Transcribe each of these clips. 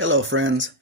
Hello friends,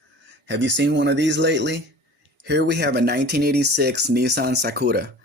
have you seen one of these lately? Here we have a 1986 Nissan Sakura.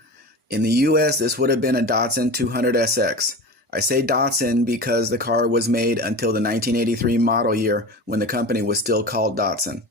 In the US this would have been a Datsun 200SX. I say Datsun because the car was made until the 1983 model year when the company was still called Datsun.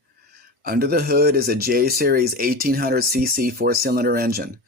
Under the hood is a J-Series 1800cc 4-cylinder engine.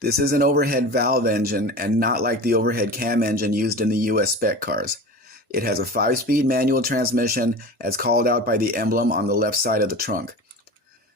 This is an overhead valve engine and not like the overhead cam engine used in the US Spec cars. It has a 5-speed manual transmission as called out by the emblem on the left side of the trunk.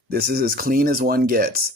This is as clean as one gets.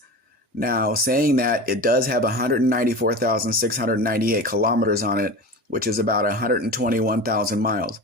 Now, saying that, it does have 194,698 kilometers on it, which is about 121,000 miles.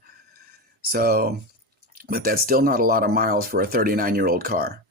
But that's still not a lot of miles for a 39-year-old car.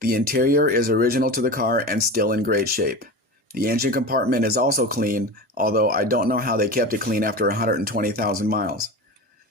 The interior is original to the car and still in great shape. The engine compartment is also clean, although I don't know how they kept it clean after 120,000 miles.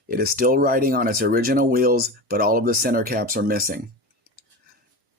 It is still riding on its original wheels, but all of the center caps are missing.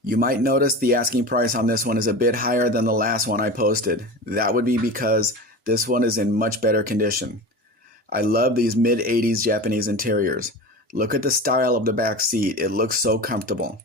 You might notice the asking price on this one is a bit higher than the last one I posted. That would be because this one is in much better condition. I love these mid-80s Japanese interiors. Look at the style of the back seat. It looks so comfortable.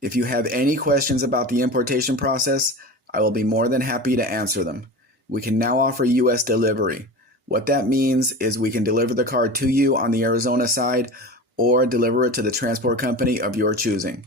If you have any questions about the importation process, I will be more than happy to answer them. We can now offer US delivery. What that means is we can deliver the car to you on the Arizona side or deliver it to the transport company of your choosing.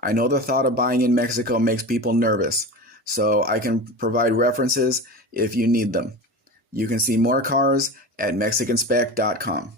I know the thought of buying in Mexico makes people nervous, so I can provide references if you need them. You can see more cars at mexicanspecdatsunsakura.com.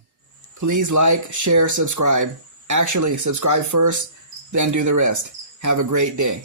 Please like, share, subscribe. Actually, subscribe first, then do the rest. Have a great day.